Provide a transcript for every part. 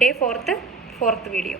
Day fourth video.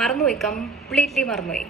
മറന്നുപോയി, completely മറന്നുപോയി.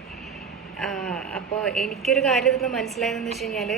അപ്പോൾ എനിക്കൊരു കാര്യം ഇതൊന്ന് മനസ്സിലായതെന്ന് വെച്ച് കഴിഞ്ഞാൽ,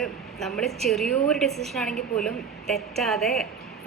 നമ്മൾ ചെറിയൊരു ഡിസിഷൻ ആണെങ്കിൽ പോലും തെറ്റാതെ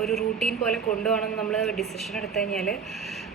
ഒരു റൂട്ടീൻ പോലെ കൊണ്ടുപോകണം. നമ്മൾ ഡിസിഷൻ എടുത്തു കഴിഞ്ഞാൽ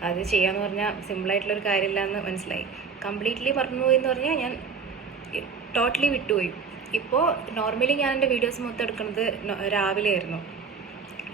അത് ചെയ്യാമെന്ന് പറഞ്ഞാൽ സിമ്പിളായിട്ടുള്ളൊരു കാര്യമില്ല എന്ന് മനസ്സിലായി. കംപ്ലീറ്റ്ലി മറന്നുപോയി എന്ന് പറഞ്ഞാൽ ഞാൻ ടോട്ടലി വിട്ടുപോയി. ഇപ്പോൾ നോർമലി ഞാൻ എൻ്റെ വീഡിയോസ് മൊത്തം എടുക്കുന്നത് രാവിലെ ആയിരുന്നു,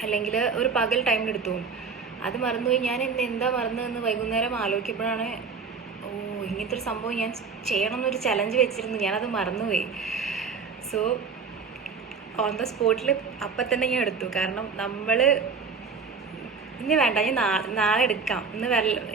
അല്ലെങ്കിൽ ഒരു പകൽ ടൈമിലെടുത്തു. അത് മറന്നുപോയി. ഞാൻ ഇന്ന് എന്താ മറന്നതെന്ന് വൈകുന്നേരം ആലോചിക്കുമ്പോഴാണ്, ഇങ്ങനത്തെ ഒരു സംഭവം ഞാൻ ചെയ്യണമെന്നൊരു ചലഞ്ച് വെച്ചിരുന്നു, ഞാനത് മറന്നുപോയി. സോ ഓൺ ദ സ്പോട്ടിൽ അപ്പം തന്നെ ഞാൻ എടുത്തു. കാരണം നമ്മൾ ഇന്ന് വേണ്ട, ഞാൻ നാളെ എടുക്കാം,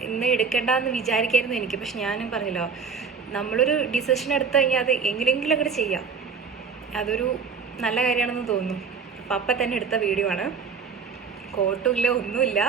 ഇന്ന് എടുക്കേണ്ടെന്ന് വിചാരിക്കായിരുന്നു എനിക്ക്. പക്ഷെ ഞാനും പറഞ്ഞല്ലോ, നമ്മളൊരു ഡിസിഷൻ എടുത്തു കഴിഞ്ഞാൽ അത് എങ്ങനെയെങ്കിലും അങ്ങോട്ട് ചെയ്യാം. അതൊരു നല്ല കാര്യമാണെന്ന് തോന്നുന്നു. അപ്പം തന്നെ എടുത്ത വീഡിയോ ആണ്. കോട്ടുമില്ല, ഒന്നുമില്ല.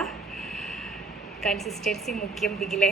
കൺസിസ്റ്റൻസി മുഖ്യം ബിഗിലെ.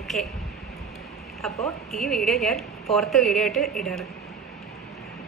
ഓക്കെ, അപ്പോൾ ഈ വീഡിയോ ഞാൻ പുറത്തെ വീഡിയോ ആയിട്ട് ഇടാറ്.